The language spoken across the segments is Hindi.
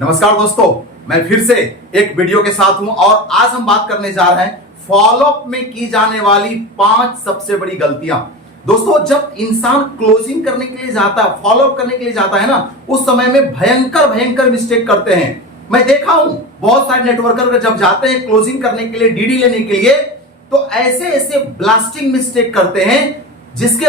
नमस्कार दोस्तों, मैं फिर से एक वीडियो के साथ हूं और आज हम बात करने जा रहे हैं फॉलोअप में की जाने वाली 5 सबसे बड़ी गलतियां। दोस्तों, जब इंसान क्लोजिंग करने के लिए जाता है, फॉलोअप करने के लिए जाता है ना, उस समय में भयंकर भयंकर मिस्टेक करते हैं। मैं देखा हूं बहुत सारे नेटवर्कर जब जाते हैं क्लोजिंग करने के लिए, डीडी लेने के लिए, तो ऐसे ऐसे ब्लास्टिंग मिस्टेक करते हैं जिसके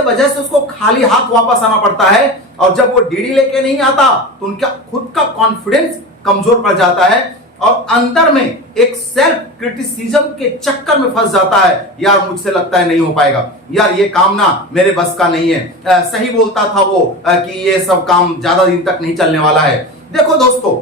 वजह से उसको खाली हाथ वापस आना पड़ता है। और जब वो डीडी लेके नहीं आता तो उनका खुद का कॉन्फिडेंस कमजोर पड़ जाता है और अंदर में एक सेल्फ क्रिटिसिज्म के चक्कर में फंस जाता है। यार मुझसे लगता है नहीं हो पाएगा, यार ये काम ना मेरे बस का नहीं है, सही बोलता था वो कि ये सब काम ज्यादा दिन तक नहीं चलने वाला है। देखो दोस्तों,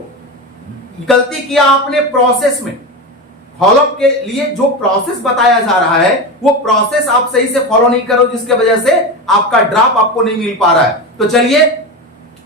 गलती किया आपने प्रोसेस में। फॉलोअप के लिए जो प्रोसेस बताया जा रहा है वो प्रोसेस आप सही से फॉलो नहीं करो, जिसके वजह से आपका ड्रॉप आपको नहीं मिल पा रहा है। तो चलिए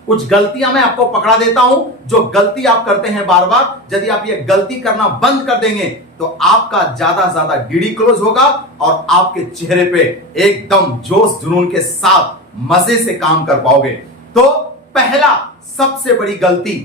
कुछ गलतियां मैं आपको पकड़ा देता हूं जो गलती आप करते हैं बार बार। यदि आप ये गलती करना बंद कर देंगे तो आपका ज्यादा ज्यादा डीडी क्लोज होगा और आपके चेहरे पे एकदम जोश जुनून के साथ मजे से काम कर पाओगे। तो पहला सबसे बड़ी गलती,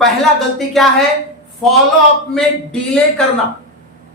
पहला गलती क्या है? फॉलोअप में डिले करना।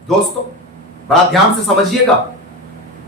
दोस्तों बड़ा ध्यान से समझिएगा,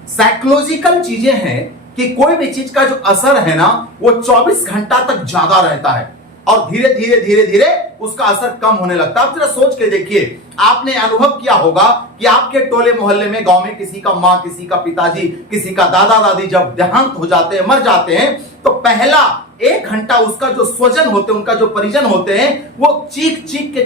साइकोलॉजिकल चीजें हैं कि कोई भी चीज का जो असर है ना वो 24 घंटा तक ज्यादा रहता है और धीरे धीरे धीरे धीरे उसका असर कम होने लगता है। आप जरा सोच के देखिए, आपने अनुभव किया होगा कि आपके टोले मोहल्ले में, गांव में किसी का मां, किसी का पिताजी, किसी का दादा दादी जब देहांत हो जाते हैं, मर जाते हैं, तो पहला 1 घंटा उसका जो स्वजन होते हैं, उनका जो परिजन होते हैं, वो चीख चीख के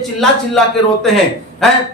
चिल्ला चिल्ला के रोते हैं,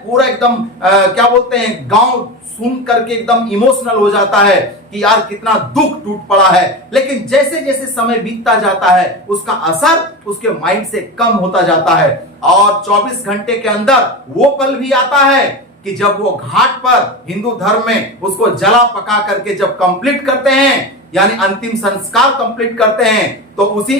पूरा एकदम क्या बोलते हैं, गांव सुन करके एकदम इमोशनल हो जाता है कि यार कितना दुख टूट पड़ा है। लेकिन जैसे जैसे समय बीतता जाता है उसका असर उसके माइंड से कम होता जाता है और 24 घंटे के अंदर वो पल भी आता है कि जब वो घाट पर हिंदू धर्म में उसको जला पका करके जब कंप्लीट करते हैं, यानी अंतिम संस्कार कंप्लीट करते हैं, तो उसी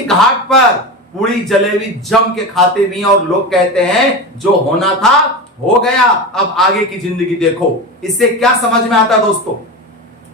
घाट पर पूरी जलेबी जम के खाते भी हैं और लोग कहते हैं जो होना था हो गया, अब आगे की जिंदगी देखो। इससे क्या समझ में आता है दोस्तों?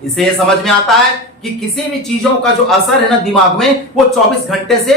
इसे यह समझ में आता है कि किसी भी चीजों का जो असर है ना दिमाग में, वो 24 घंटे से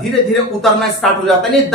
धीरे धीरे उतरना स्टार्ट हो जाता है। नहीं,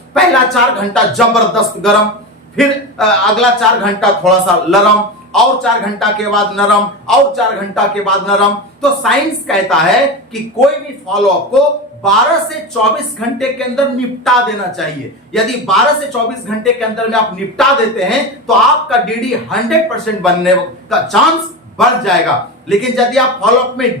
पहला 4 घंटा जबरदस्त गर्म, फिर अगला 4 घंटा थोड़ा सा नरम, और 4 घंटा के बाद नरम, और 4 घंटा के बाद नरम। तो साइंस कहता है कि कोई भी फॉलोअप को 12 से 24 घंटे के अंदर निपटा देना चाहिए। यदि 12 से 24 घंटे के अंदर में आप निपटा देते हैं तो आपका डीडी 100% बनने का चांस बढ़ जाएगा। लेकिन यदि आप फॉलोअप में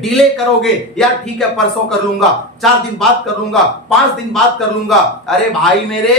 डिले करोगे, यार ठीक है परसों कर लूंगा, 4 दिन बाद कर लूंगा, 5 दिन बाद कर लूंगा, अरे भाई मेरे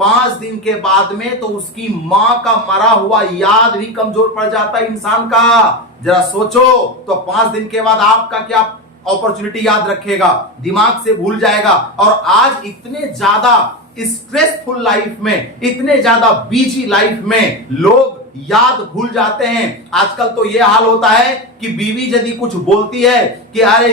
5 दिन के बाद में तो उसकी मां का मरा हुआ याद भी कमजोर पड़ जाता है इंसान का। जरा सोचो, तो 5 दिन के बाद आपका क्या अपॉर्चुनिटी याद रखेगा, दिमाग से भूल जाएगा। और आज इतने ज्यादा स्ट्रेसफुल लाइफ में, इतने ज्यादा बिजी लाइफ में लोग याद भूल जाते हैं। आजकल तो यह हाल होता है कि बीवी यदि कुछ बोलती है कि अरे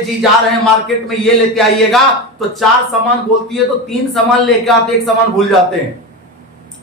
जी जा रहे हैं मार्केट में ये लेते आइएगा, तो 4 सामान बोलती है तो 3 सामान लेके आते, 1 सामान भूल जाते हैं।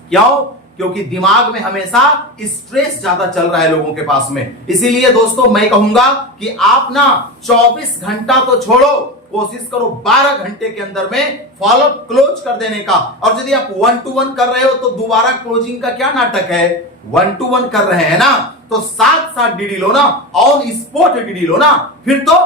क्यों? क्योंकि दिमाग में हमेशा स्ट्रेस ज्यादा चल रहा है लोगों के पास में। इसीलिए दोस्तों मैं कहूंगा कि आप ना 24 घंटा तो छोड़ो, कोशिश करो 12 घंटे के अंदर में फॉलोअप क्लोज कर देने का। और यदि आप 1 to 1 कर रहे हो तो दोबारा क्लोजिंग का क्या नाटक है? 1 to 1 कर रहे हैं ना, तो साथ साथ डीडी लो ना, ऑन स्पॉट डीडी लो ना, फिर तो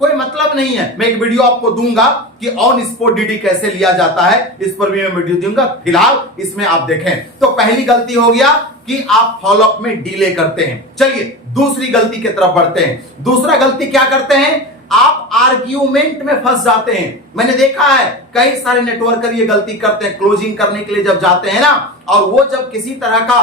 कोई मतलब नहीं है। मैं एक वीडियो आपको दूंगा कि ऑन स्पॉट डीडी कैसे लिया जाता है, इस पर भी मैं वीडियो दूंगा, फिलहाल इसमें आप देखें। तो पहली गलती हो गया कि आप फॉलोअप में डिले करते हैं। चलिए दूसरी गलती की तरफ बढ़ते हैं। दूसरा गलती क्या करते हैं? आप आर्ग्यूमेंट में फंस जाते हैं। मैंने देखा है कई सारे नेटवर्कर ये गलती करते हैं, क्लोजिंग करने के लिए जब जाते हैं ना, और वो जब किसी तरह का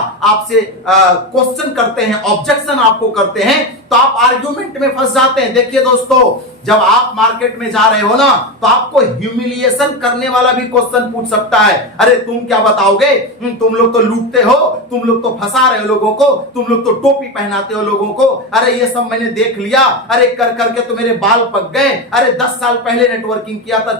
आपसे क्वेश्चन करते हैं, ऑब्जेक्शन आपको करते हैं, तो आप आर्ग्यूमेंट में फंस जाते हैं। देखिए दोस्तों, जब आप मार्केट में जा रहे हो ना, तो आपको ह्यूमिलिएशन करने वाला भी क्वेश्चन पूछ सकता है। अरे तुम क्या बताओगे, तुम लोग तो लूटते हो, तुम लोग तो फंसा रहे हो लोगों को, तुम लोग तो टोपी पहनाते हो लोगों को, अरे ये सब मैंने देख लिया, अरे कर करके तो मेरे बाल पक गए, अरे 10 साल पहले नेटवर्किंग किया था,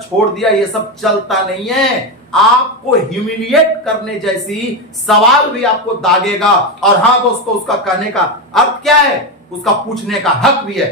छोड़ दिया, ये सब चलता नहीं है। आपको ह्यूमिलिएट करने जैसी सवाल भी आपको दागेगा। और हां दोस्तों, उसका कहने का अर्थ क्या है? उसका पूछने का हक भी है,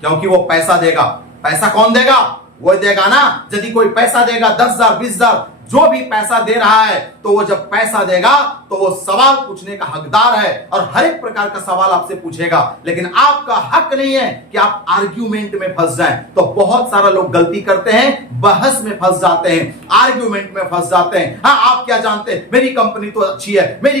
क्योंकि वो पैसा देगा। पैसा कौन देगा? वो देगा ना। यदि कोई पैसा देगा 10,000, 20,000, जो भी पैसा दे रहा है तो वो जब पैसा देगा तो वो सवाल पूछने का हकदार है और हर एक प्रकार का सवाल आपसे पूछेगा, लेकिन आपका हक नहीं है कि आप आर्ग्यूमेंट में फंस जाएं। तो बहुत सारा लोग गलती करते हैं, बहस में फंस जाते हैं, आर्ग्यूमेंट में फंस जाते हैं। हाँ, आप क्या जानते हैं, मेरी कंपनी तो अच्छी है, मेरी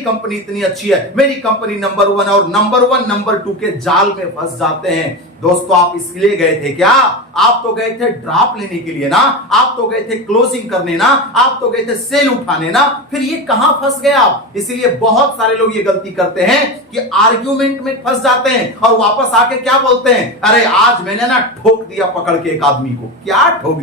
कंपनी इतनी अच्छी है, मेरी कंपनी नंबर 1 और नंबर 1 नंबर 2 के जाल में फंस जाते हैं। दोस्तों, आप इसलिए गए थे क्या? आप तो गए थे ड्रॉप लेने के लिए ना, आप तो गए थे क्लोजिंग करने ना, आप तो गए थे सेल उठाने ना, फिर ये कहां फंस गए आप? इसलिए बहुत सारे लोग ये गलती करते हैं कि आर्ग्यूमेंट में फंस जाते हैं और वापस आके क्या बोलते हैं, अरे आज मैंने ना ठोक दिया पकड़ के एक आदमी को। क्या ठोक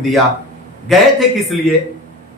दिया? गए थे किस लिए?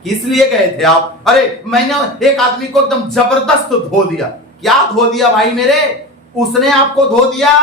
किस लिए गए थे आप? अरे मैंने एक आदमी को एकदम जबरदस्त धो दिया। क्या धो दिया भाई मेरे? उसने आपको धो दिया।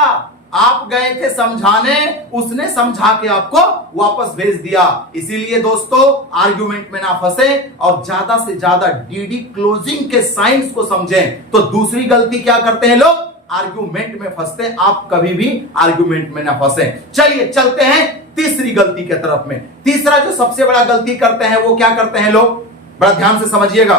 आप गए थे समझाने, उसने समझा के आपको वापस भेज दिया। इसीलिए दोस्तों, आर्गुमेंट में ना फंसे और ज्यादा से ज्यादा डीडी क्लोजिंग के साइंस को समझें। तो दूसरी गलती क्या करते हैं लोग? आर्गुमेंट में फंसते हैं। आप कभी भी आर्गुमेंट में ना फंसे। चलिए चलते हैं तीसरी गलती के तरफ में। तीसरा जो सबसे बड़ा गलती करते हैं वो क्या करते हैं लोग? बड़ा ध्यान से समझिएगा।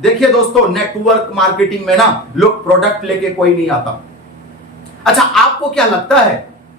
देखिए दोस्तों, नेटवर्क मार्केटिंग में ना लोग प्रोडक्ट लेके कोई नहीं आता। अच्छा, आपको क्या लगता है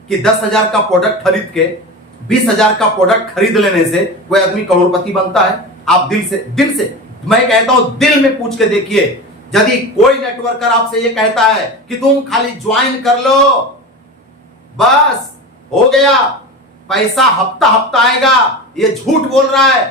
कि 10,000 का प्रोडक्ट खरीद के 20,000 का प्रोडक्ट खरीद लेने से कोई आदमी करोड़पति बनता है? आप दिल से मैं कहता हूं, दिल में पूछ के देखिए। यदि कोई नेटवर्कर आपसे ये कहता है कि तुम खाली ज्वाइन कर लो, बस हो गया, पैसा हफ्ता हफ्ता आएगा, ये झूठ बोल रहा है,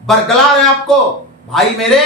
बरगला रहे आपको, भाई मेरे,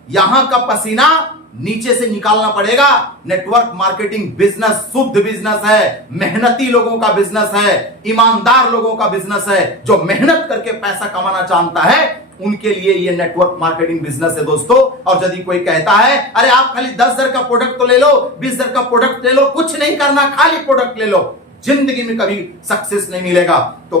यहां का पसीना नीचे से निकालना पड़ेगा। नेटवर्क मार्केटिंग बिजनेस शुद्ध बिजनेस है, मेहनती लोगों का बिजनेस है, ईमानदार लोगों का बिजनेस है। जो मेहनत करके पैसा कमाना जानता है उनके लिए ये नेटवर्क मार्केटिंग बिजनेस है दोस्तों। और यदि कोई कहता है अरे आप खाली 10,000 का प्रोडक्ट तो ले लो, 20,000 का प्रोडक्ट ले लो, कुछ नहीं करना, खाली प्रोडक्ट ले लो, जिंदगी में कभी सक्सेस नहीं मिलेगा। तो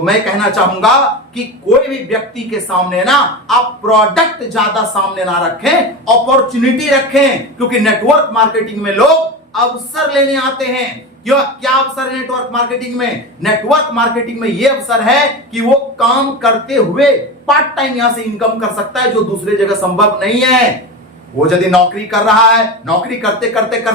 मैं कहना चाहूंगा कि कोई भी व्यक्ति के सामने ना आप प्रोडक्ट ज्यादा सामने ना रखें, अपॉर्चुनिटी रखें। क्योंकि नेटवर्क मार्केटिंग में लोग अवसर लेने आते हैं। क्यों? क्या अवसर है नेटवर्क मार्केटिंग में? नेटवर्क मार्केटिंग में यह अवसर है कि वो काम करते हुए पार्ट टाइम यहां से इनकम कर सकता है, जो दूसरे जगह संभव नहीं है। वो यदि नौकरी कर रहा है, नौकरी करते करते कर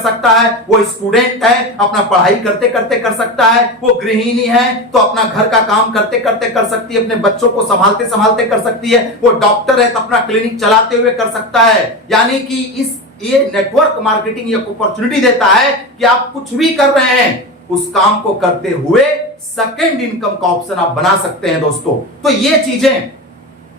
सकता है। वो स्टूडेंट है, अपना पढ़ाई करते करते कर सकता है। वो गृहिणी है तो अपना घर का काम करते करते कर सकती है, अपने बच्चों को संभालते संभालते कर सकती है। वो डॉक्टर है तो अपना क्लिनिक चलाते हुए कर सकता है। यानी कि ये नेटवर्क मार्केटिंग एक अपॉर्चुनिटी देता है कि आप कुछ भी कर रहे हैं, उस काम को करते हुए सेकेंड इनकम का ऑप्शन आप बना सकते हैं दोस्तों। तो ये चीजें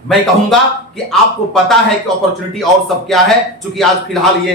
मैं कहूंगा कि आपको पता है कि अपॉर्चुनिटी और सब क्या है। क्योंकि आज फिलहाल ये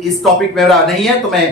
इस टॉपिक मेरा नहीं है, तो मैं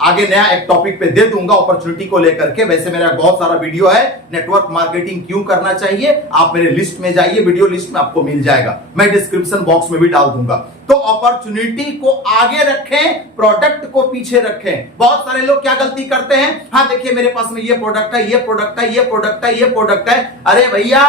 आगे नया एक टॉपिक पे दे दूंगा अपॉर्चुनिटी को लेकर के। वैसे मेरा बहुत सारा वीडियो है, नेटवर्क मार्केटिंग क्यों करना चाहिए, आप मेरे लिस्ट में जाइए, वीडियो लिस्ट में आपको मिल जाएगा, मैं डिस्क्रिप्शन बॉक्स में भी डाल दूंगा। तो अपॉर्चुनिटी को आगे रखें, प्रोडक्ट को पीछे रखें। बहुत सारे लोग क्या गलती करते हैं, हाँ देखिए मेरे पास में ये प्रोडक्ट है, ये प्रोडक्ट है, ये प्रोडक्ट है, ये प्रोडक्ट है। अरे भैया,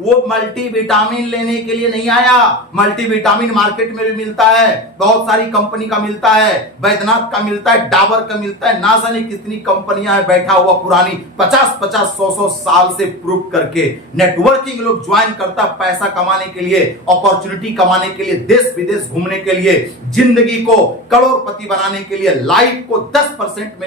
वो मल्टीविटामिन लेने के लिए नहीं आया। मल्टीविटामिन मार्केट में भी मिलता है, बहुत सारी कंपनी का मिलता है, बैद्यनाथ का मिलता है, डाबर का मिलता है, ना जाने कितनी कंपनियां हैं बैठा हुआ पुरानी 50-50, 100-100 साल से प्रूव करके। नेटवर्किंग लोग ज्वाइन करता पैसा कमाने के लिए, अपॉर्चुनिटी कमाने के लिए, देश विदेश घूमने के लिए, जिंदगी को करोड़पति बनाने के लिए, लाइफ को 10% में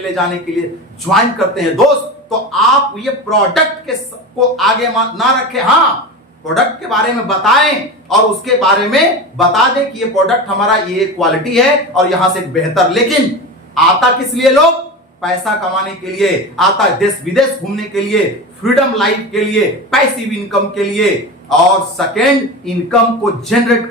ले जाने के लिए ज्वाइन करते हैं दोस्त। तो आप ये प्रोडक्ट को आगे ना रखें, हाँ प्रोडक्ट के बारे में बताएं और उसके बारे में बता दें कि ये प्रोडक्ट हमारा ये क्वालिटी है और यहां से बेहतर। लेकिन आता किस लिए लोग? पैसा कमाने के लिए आता है, देश विदेश घूमने के लिए, फ्रीडम लाइफ के लिए, पैसिव इनकम के लिए और सेकेंड इनकम को जनरेट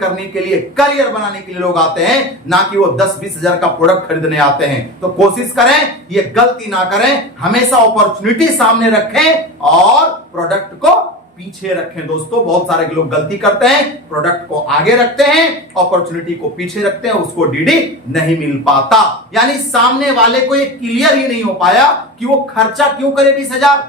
करने के लिए, करियर बनाने के लिए लोग आते हैं, ना कि वो 10-20 हजार का प्रोडक्ट खरीदने आते हैं। तो कोशिश करें, ये गलती ना करें, हमेशा अपॉर्चुनिटी सामने रखें और प्रोडक्ट को पीछे रखें दोस्तों। बहुत सारे लोग गलती करते हैं, प्रोडक्ट को आगे रखते हैं, अपॉर्चुनिटी को पीछे रखते हैं, उसको डीडी नहीं मिल पाता। यानी सामने वाले को ये क्लियर ही नहीं हो पाया कि वो खर्चा क्यों करे 20,000,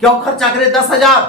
क्यों खर्चा करे 10,000,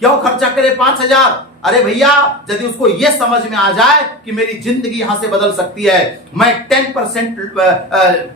क्यों खर्चा करे 5,000। अरे भैया, यदि उसको यह समझ में आ जाए कि मेरी जिंदगी यहां से बदल सकती है, मैं 10%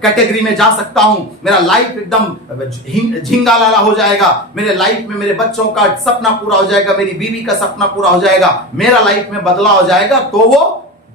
कैटेगरी में जा सकता हूं, मेरा लाइफ एकदम झिंगा लाला हो जाएगा, मेरे लाइफ में मेरे बच्चों का सपना पूरा हो जाएगा, मेरी बीवी का सपना पूरा हो जाएगा, मेरा लाइफ में बदलाव हो जाएगा, तो वो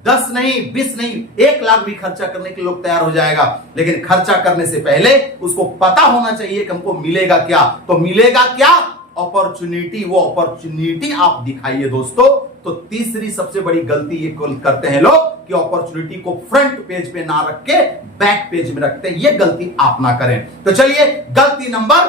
10 नहीं, 20 नहीं, 1 लाख भी खर्चा करने के लिए लोग तैयार हो जाएगा। लेकिन खर्चा करने से पहले उसको पता होना चाहिए कि हमको मिलेगा क्या। तो मिलेगा क्या? अपॉर्चुनिटी। वो अपॉर्चुनिटी आप दिखाइए दोस्तों। तो तीसरी सबसे बड़ी गलती ये करते हैं लोग कि अपॉर्चुनिटी को फ्रंट पेज पे ना रख के बैक पेज में रखते हैं। ये गलती आप ना करें। तो चलिए, गलती नंबर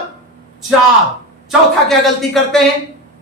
4, चौथा क्या गलती करते हैं?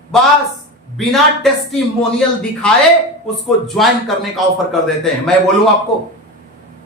बस बिना टेस्टिमोनियल दिखाए उसको ज्वाइन करने का ऑफर कर देते हैं। मैं बोलूं आपको,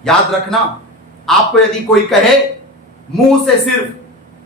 याद रखना, आपको यदि कोई कहे मुंह से सिर्फ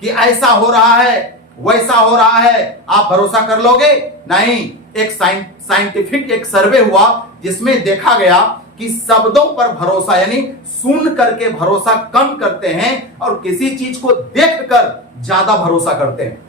कि ऐसा हो रहा है, वैसा हो रहा है, आप भरोसा कर लोगे? नहीं। एक साइंटिफिक एक सर्वे हुआ जिसमें देखा गया कि शब्दों पर भरोसा यानी सुन करके भरोसा कम करते हैं और किसी चीज को देखकर ज्यादा भरोसा करते हैं।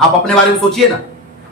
आप अपने बारे में सोचिए ना,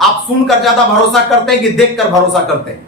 आप सुनकर ज्यादा भरोसा करते हैं कि देखकर भरोसा करते हैं?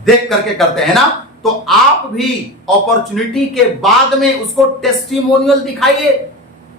देख करके करते हैं ना। तो आप भी अपॉर्चुनिटी के बाद में उसको टेस्टिमोनियल दिखाइए।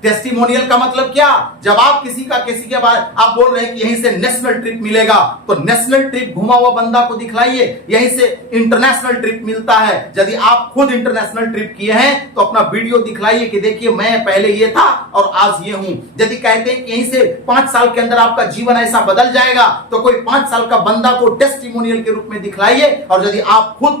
टेस्टिमोनियल का मतलब क्या? जब आप किसी के बारे आप बोल रहे हैं कि यहीं से नेशनल ट्रिप मिलेगा, तो नेशनल ट्रिप घुमा हुआ बंदा को दिखलाइए। यहीं से इंटरनेशनल ट्रिप मिलता है। यदि आप खुद इंटरनेशनल ट्रिप किए हैं तो अपना वीडियो दिखलाइए कि देखिए मैं पहले ये था और आज ये हूं। यदि कहते हैं कि यहीं से 5 साल के अंदर आपका जीवन ऐसा बदल जाएगा, तो कोई 5 साल का बंदा को टेस्टिमोनियल के रूप में दिखलाइए। और यदि आप खुद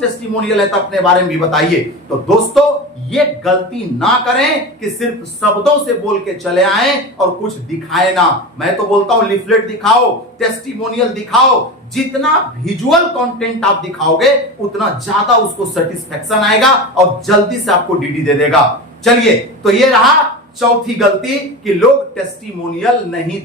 टेस्टिमोनियल है तो अपने बारे में भी बताइए। तो दोस्तों, ये गलती ना करें कि सिर्फ शब्दों से बोल के चले आए और कुछ दिखाए ना। मैं तो बोलता हूं लिफलेट दिखाओ, टेस्टिमोनियल दिखाओ। जितना विजुअल कंटेंट आप दिखाओगे उतना ज्यादा उसको सेटिस्फेक्शन आएगा और जल्दी से आपको डीडी दे देगा। चलिए, तो ये रहा चौथी गलती कि लोग टेस्टिमोनियल नहीं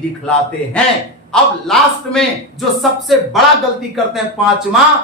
दिखलाते हैं। अब लास्ट में जो सबसे बड़ा गलती करते हैं, 5वां,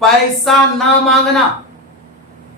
पैसा ना मांगना।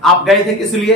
आप गए थे किस लिए?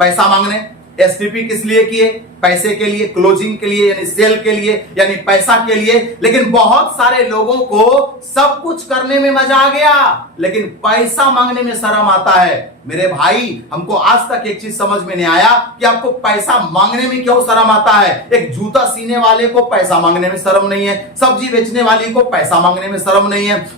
पैसा मांगने। एसटीपी किस लिए किए? पैसे के लिए, क्लोजिंग के लिए, यानी सेल के लिए, यानी पैसा के लिए। लेकिन बहुत सारे लोगों को सब कुछ करने में मजा आ गया, लेकिन पैसा मांगने में शर्म आता है। मेरे भाई, हमको आज तक एक चीज समझ में नहीं आया कि आपको पैसा मांगने में क्यों शर्म आता है। एक जूता सीने वाले को पैसा मांगने में शर्म नहीं है, सब्जी बेचने वाले को पैसा मांगने में शर्म नहीं है,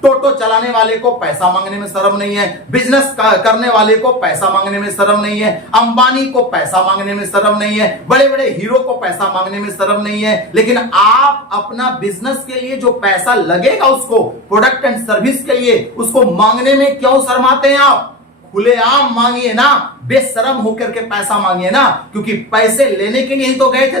टोटो चलाने वाले को पैसा मांगने में शर्म नहीं है, बिजनेस करने वाले को पैसा मांगने में शर्म नहीं है, अंबानी को पैसा मांगने में शर्म नहीं है, बड़े बड़े हीरो को पैसा मांगने में शर्म नहीं है। लेकिन आप अपना बिजनेस के लिए जो पैसा लगेगा, उसको प्रोडक्ट एंड सर्विस के लिए, उसको मांगने में क्यों शर्माते हैं आप? खुलेआम मांगिए ना, बेशरम होकर के पैसा मांगिए ना, क्योंकि पैसे लेने के लिए ही तो गए थे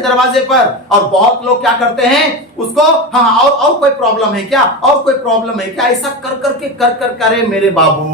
दरवाजे पर। और बहुत लोग क्या करते हैं उसको, हाँ और कोई प्रॉब्लम है क्या, और कोई प्रॉब्लम है क्या, ऐसा कर करके कर करे मेरे बाबू,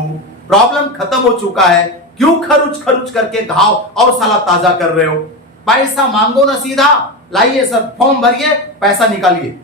प्रॉब्लम खत्म हो चुका है। क्यों खरुच खरुच करके घाव और साला ताजा कर रहे हो? पैसा मांगो ना सीधा, लाइए सर फॉर्म भरिए, पैसा निकालिए।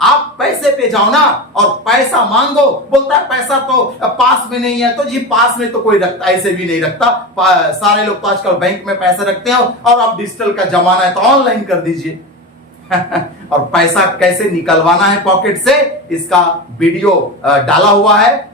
आप पैसे पे जाओ ना और पैसा मांगो। बोलता है पैसा तो पास में नहीं है, तो जी पास में तो कोई रखता, ऐसे भी नहीं रखता। सारे लोग तो आजकल बैंक में पैसे रखते हैं, और अब डिजिटल का जमाना है तो ऑनलाइन कर दीजिए। और पैसा कैसे निकलवाना है पॉकेट से, इसका वीडियो डाला हुआ है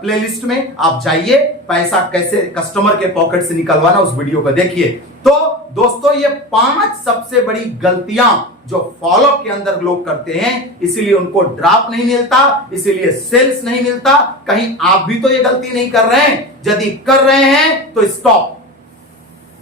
प्लेलिस्ट में, आप जाइए। पैसा कैसे कस्टमर के पॉकेट से निकलवाना, उस वीडियो को देखिए। तो दोस्तों, ये 5 सबसे बड़ी गलतियां जो फॉलोअप के अंदर लोग करते हैं, इसीलिए उनको ड्राफ्ट नहीं मिलता, इसीलिए सेल्स नहीं मिलता। कहीं आप भी तो ये गलती नहीं कर रहे हैं? यदि कर रहे हैं तो स्टॉप,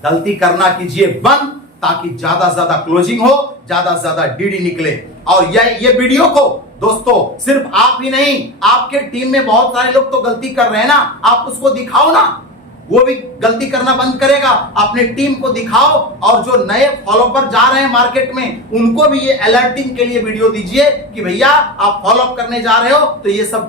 गलती करना कीजिए बंद, ताकि ज्यादा से ज्यादा क्लोजिंग हो, ज्यादा से ज्यादा डीडी निकले। और ये वीडियो को दोस्तों सिर्फ आप ही नहीं, आपके टीम में बहुत सारे लोग तो गलती कर रहे हैं ना, आप उसको दिखाओ ना, वो भी गलती करना बंद करेगा। अपने टीम को दिखाओ, और जो नए फॉलोअर जा रहे हैं मार्केट में, उनको भी ये अलर्टिंग के लिए वीडियो दीजिए कि भैया आप फॉलोअप करने जा रहे हो तो ये सब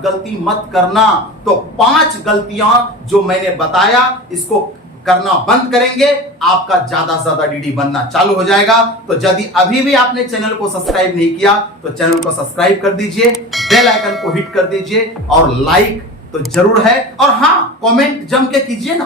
गलती मत करना। तो 5 गलतियां जो मैंने बताया, इसको करना बंद करेंगे, आपका ज्यादा से ज्यादा डीडी बनना चालू हो जाएगा। तो यदि अभी भी आपने चैनल को सब्सक्राइब नहीं किया तो चैनल को सब्सक्राइब कर दीजिए, बेल आइकन को हिट कर दीजिए, और लाइक तो जरूर है, और हाँ कमेंट जम के कीजिए ना।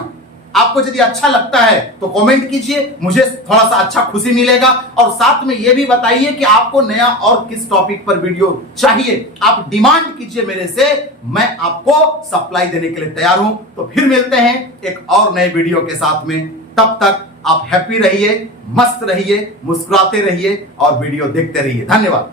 आपको यदि अच्छा लगता है तो कमेंट कीजिए, मुझे थोड़ा सा अच्छा खुशी मिलेगा। और साथ में यह भी बताइए कि आपको नया और किस टॉपिक पर वीडियो चाहिए, आप डिमांड कीजिए मेरे से, मैं आपको सप्लाई देने के लिए तैयार हूं। तो फिर मिलते हैं एक और नए वीडियो के साथ में, तब तक आप हैप्पी रहिए, मस्त रहिए, मुस्कुराते रहिए और वीडियो देखते रहिए। धन्यवाद।